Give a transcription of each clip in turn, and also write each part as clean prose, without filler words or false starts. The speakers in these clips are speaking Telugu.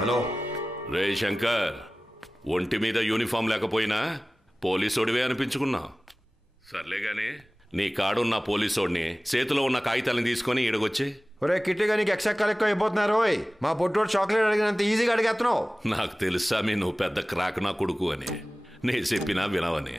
హలో రే శంకర్, ఒంటి మీద యూనిఫామ్ లేకపోయినా పోలీసోడివే అనిపించుకున్నా. సర్లేగానే నీ కాడున్న పోలీసోడిని చేతిలో ఉన్న కాగితాలను తీసుకొని ఈడగొచ్చి. ఒరే కిట్టిగా నీకు ఎక్సెక్కలు ఎక్కువ అయిపోతున్నారు. మా పొట్టోడు చాక్లెట్ అడిగినంత ఈజీగా అడిగేస్తున్నావు. నాకు తెలుసా మీ నువ్వు పెద్ద క్రాక్ నా కొడుకు అని, నే చెప్పినా వినవని.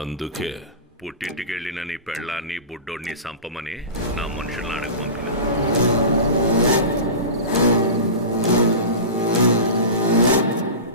అందుకే పుట్టింటికి వెళ్ళిన నీ పెళ్ళాన్ని బుడ్డోడిని సంపమని నా మనుషులను అడగ పంపిన.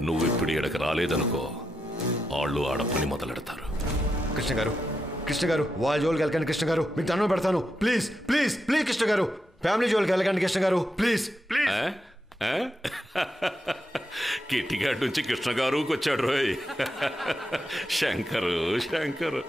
నువ్వు ఇప్పుడు ఇక్కడికి రాలేదనుకో, వాళ్ళు ఆడపని మొదలెడతారు. కృష్ణ గారు, కృష్ణ గారు, వాళ్ళ జోలికి వెళ్ళకండి కృష్ణ గారు, మీకు దండం పెడతాను. ప్లీజ్ ప్లీజ్ ప్లీజ్ కృష్ణ గారు, ఫ్యామిలీ జోలికి వెళ్ళకండి కృష్ణ గారు, ప్లీజ్ ప్లీజ్. కిట్టిగాడి నుంచి కృష్ణ గారుకి వచ్చాడు రోయ్. శంకరు శంకరు.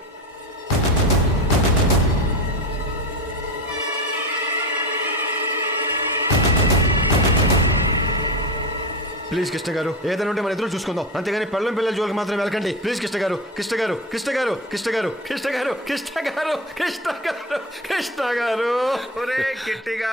ప్లీజ్ కృష్ణ గారు, ఏదైనా ఉంటే మన ఇద్దరు చూసుకుందాం, అంతేగాని పెళ్ళం పిల్లల జోలికి మాత్రం వెళ్ళకండి ప్లీజ్ కృష్ణ గారు. కృష్ణ గారు, కృష్ణ గారు, కృష్ణ గారు, కృష్ణ గారు, కృష్ణ గారు, కృష్ణ గారు, కృష్ణ గారు. ఒరే కిట్టిగా,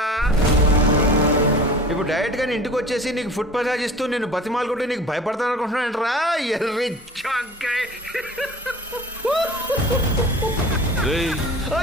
ఇప్పుడు డైరెక్ట్ గా ఇంటికి వచ్చేసి నీకు ఫుడ్ మసాజ్ ఇస్తూ నేను బతిమాలుకుంటూ నీకు భయపడతాను అనుకుంటున్నానంటరా ఎర్రి జాంకాయ్.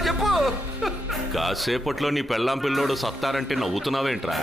చెప్పు. కాసేపట్లో నీ పెళ్ళాం పిల్లోడు సత్తారంటే నవ్వుతున్నావేంట్రా?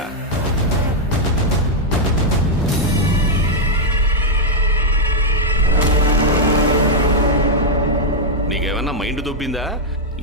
నీకేమన్నా మైండ్ దొబ్బిందా,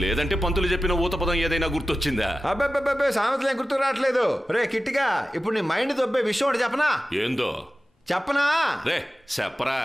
లేదంటే పంతులు చెప్పిన ఊత పదం ఏదైనా గుర్తొచ్చిందా? అబ్బాయి సామెతలు ఏం గుర్తు రావట్లేదు. రే కిట్టిగా, ఇప్పుడు నీ మైండ్ దొబ్బే విషయం ఒకటి చెప్పనా? ఏందో చెప్పనా? రే చెప్పరా.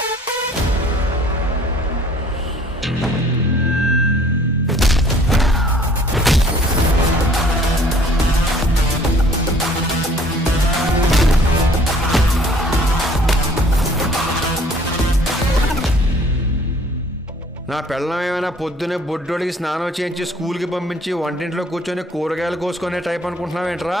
నా పెళ్ళం ఏమైనా పొద్దునే బొడ్డోడికి స్నానం చేయించి స్కూల్కి పంపించి వంటింట్లో కూర్చొని కూరగాయలు కోసుకునే టైప్ అనుకుంటున్నావేంట్రా?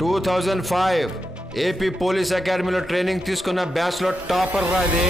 2005 ఏపీ పోలీస్ అకాడమీలో ట్రైనింగ్ తీసుకున్న బ్యాచ్లో టాపర్ రాది.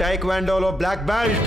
టైక్వాండోలో బ్లాక్ బెల్ట్.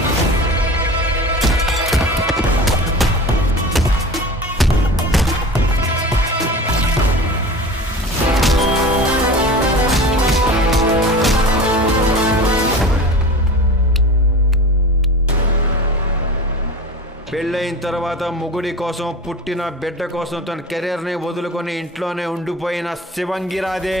పెళ్ళైన తర్వాత మొగుడి కోసం, పుట్టిన బిడ్డ కోసం తన కెరీర్ని వదులుకొని ఇంట్లోనే ఉండిపోయిన శివంగిరాదే.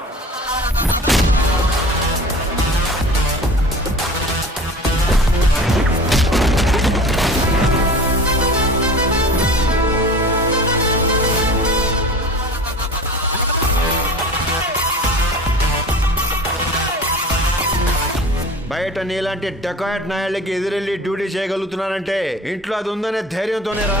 బయట నీలాంటి డెకాయట్ నాయళ్ళకి ఎదురెళ్ళి డ్యూటీ చేయగలుగుతున్నానంటే ఇంట్లో అది ఉందనే ధైర్యంతోనేరా.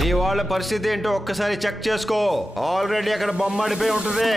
నీ వాళ్ళ పరిస్థితి ఏంటో ఒక్కసారి చెక్ చేసుకో. ఆల్రెడీ అక్కడ బొమ్మ అడిపోయి ఉంటుంది.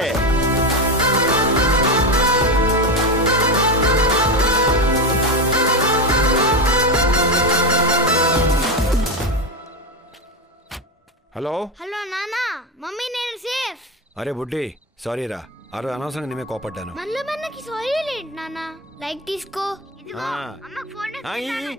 హలో హలో నానా, మమ్మీ నేను సేఫ్. అరే బుడ్డి, సారీ రా, ఆ రోజు అనవసరంగా నేనే కోపడ్డాను. మళ్ళీ మనకి సారీ లేదు నానా. లైక్ తీసుకో. ఇదిగో అమ్మకి ఫోన్ చేస్తున్నాను.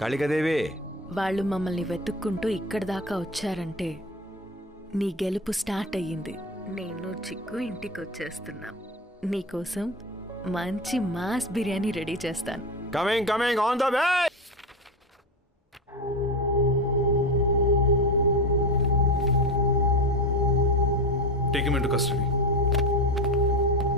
కాళికాదేవి. వాళ్ళు మమ్మల్ని వెతుక్కుంటూ ఇక్కడి దాకా వచ్చారంటే నీ గెలుపు స్టార్ట్ అయ్యింది. నేను చిక్కు ఇంటికి వచ్చేస్తున్నా. నీకోసం మంచి మాస్ బిర్యానీ రెడీ చేస్తాను. Coming coming on the way. Take him into custody.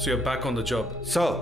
So you're back on the job. Sir.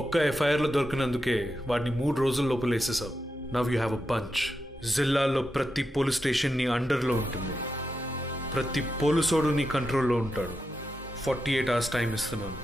ఒక్క ఎఫ్ఐఆర్లో దొరికినందుకే వాడిని 3 రోజుల లోపల వేసేసావు. Now you have a bunch. జిల్లాలో ప్రతి పోలీస్ స్టేషన్ నీ అండర్లో ఉంటుంది. ప్రతి పోలీసోడు నీ కంట్రోల్లో ఉంటాడు. 48 hours టైం ఇస్తున్నాను.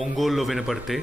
ఒంగోలులో వినపడితే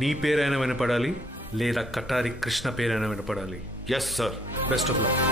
నీ పేరైనా వినపడాలి, లేదా కటారి కృష్ణ పేరైనా వినపడాలి. Yes sir. Best of luck.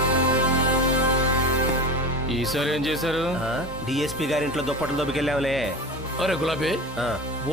ఈసారి ఏం చేశారు? డిఎస్పీ గారింట్లో దుప్పట్లు దొబ్బికెళ్ళావులే. అరే గులాబీ,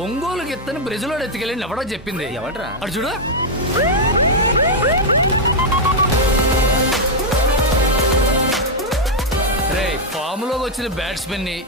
ఒంగోలుకి ఎత్తని బ్రెజిలో ఎత్తుకెళ్ళి ఎవడో చెప్పింది. ఎవడ్రా? అటు చూడు. రే, ఫామ్ లోకి వచ్చిన బ్యాట్స్మెన్ ని,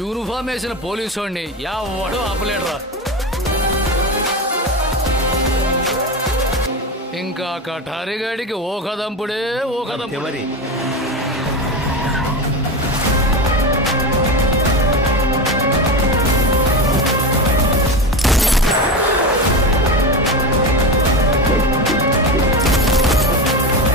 యూనిఫామ్ వేసిన పోలీసు వాడిని ఎవడో ఆపలేడురా. ఇంకా కటారిగాడికి ఓ కదంపుడే ఓ కదంపుడు. మరి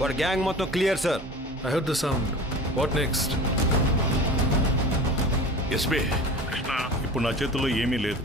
వాడి గ్యాంగ్ మొత్తం clear sir. I heard the sound. What next? SP, ఇప్పుడు నా చేతుల్లో ఏమీ లేదు.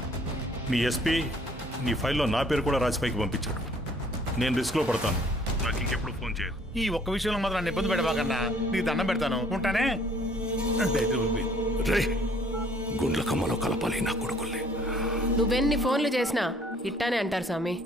మీ ఎస్పీ నీ ఫైల్లో నా పేరు కూడా రాసి పైకి పంపించాడు. నేను రిస్క్లో పడతాను. నాకు ఇంకెప్పుడు ఫోన్ చేయదు. ఈ ఒక్క విషయంలో మాత్రం నన్ను ఇబ్బంది పెట్టబాకన్నా. నీకు దండం పెడతాను. ఉంటానే. రే, గుండ్ల కమ్మలో కలపాలి నా కొడుకుల్ని. నువ్వెన్ని ఫోన్లు చేసినా ఇట్టానే అంటారు స్వామి.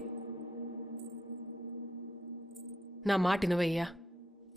నా మాట నువ్వయ్యా,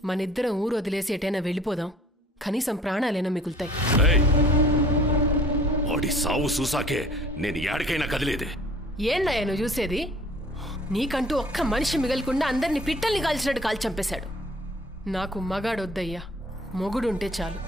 మనిద్దరం ఊరు వదిలేసి ఎటైనా వెళ్ళిపోదాం. కనీసం ప్రాణాలైనా మిగులుతాయి. వాడి సావు చూసాకే నేను యాడికైనా కదిలేదే. ఏందయ్యా నువ్వు చూసేది? నీకంటూ ఒక్క మనిషి మిగలకుండా అందరినీ పిట్టల్ని కాల్చినట్టు కాల్చి చంపేశాడు. నాకు మగాడొద్దయ్యా, మొగుడుంటే చాలు.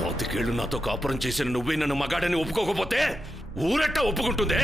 25 నాతో కాపురం చేసిన నువ్వే నన్ను మగాడని ఒప్పుకోకపోతే ఊరట్ట ఒప్పుకుంటుందే.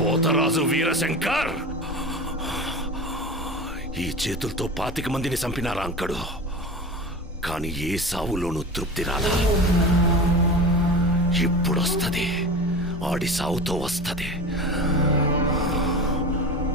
పోతరాజు వీరశంకర్ ఈ చేతులతో 25 మందిని చంపినారా అంకడు. కానీ ఏ సావులోనూ తృప్తి రాలా. ఇప్పుడొస్తుంది, ఆడి సావుతో వస్తుంది.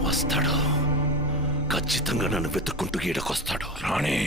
వస్తాడు, ఖచ్చితంగా నన్ను వెతుక్కుంటూ ఈడకొస్తాడు. రాణి,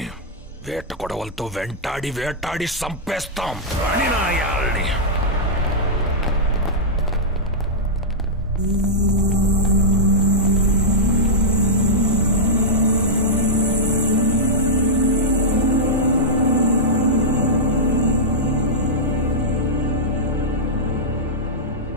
వేట కొడవలతో వెంటాడి వేటాడి సంపేస్తాం. రాణి నాయాల్ని.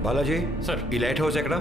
బాలాజీ సార్. ఈ లైట్ హౌస్ ఎక్కడ?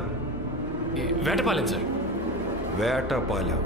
వేటపాలెం సార్. వేటపాలెం.